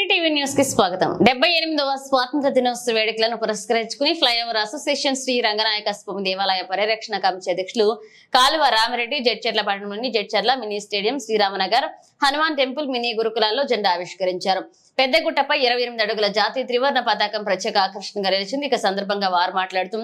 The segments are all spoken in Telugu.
సిటీ టీవీ న్యూస్ కి స్వాగతం. 78వ స్వాతంత్ర దినోత్సవ వేడుకలను పురస్కరించుకుని ఫ్లైఓవర్ అసోసియేషన్ శ్రీ రంగనాయక స్వామి దేవాలయ పరిరక్షణ కమిటీ అధ్యక్షులు కాలువ రామిరెడ్డి జడ్చర్ల పట్టణంలోని Jadcherla mini stadium, Sriramnagar, Hanuman temple, mini గురుకులాల్లో జెండా ఆవిష్కరించారు. పెద్దగుట్టపై 28 అడుగుల జాతీయ త్రివర్ణ పతాకం ప్రత్యేక ఆకర్షణగా నిలిచింది. ఇక సందర్భంగా వారు మాట్లాడుతూ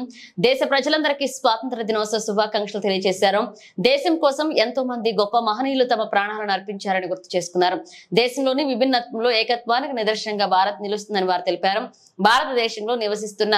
దేశ ప్రజలందరికీ స్వాతంత్ర దినోత్సవ శుభాకాంక్షలు తెలియజేశారు. దేశం కోసం ఎంతో మంది గొప్ప మహనీయులు తమ ప్రాణాలను అర్పించారని గుర్తు చేసుకున్నారు. దేశంలోని విభిన్నత్వంలో ఏకత్వానికి నిదర్శనంగా భారత్ నిలుస్తుందని వారు తెలిపారు. భారతదేశంలో నివసిస్తున్న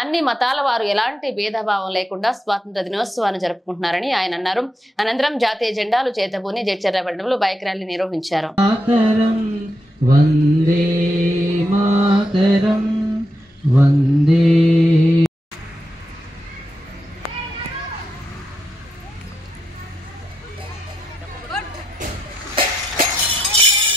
అన్ని మతాల వారు ఎలాంటి భేదభావం లేకుండా స్వాతంత్ర దినోత్సవాన్ని జరుపుకుంటున్నారని ఆయన అన్నారు. అనంతరం జాతీయ జెండాలు చేతబూని జడ్చర్ల పట్టణంలో బైక్ ర్యాలీ నిర్వహించారు. వందే మాతరం వందే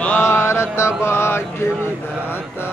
भारत भाग्य विधाता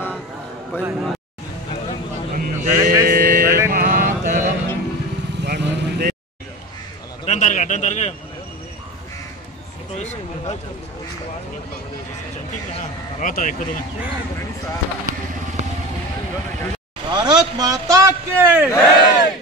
भारत माता के,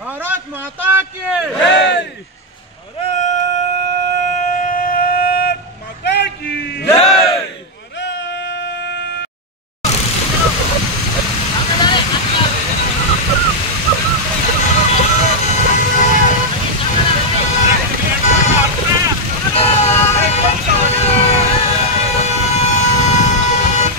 भारत माता के।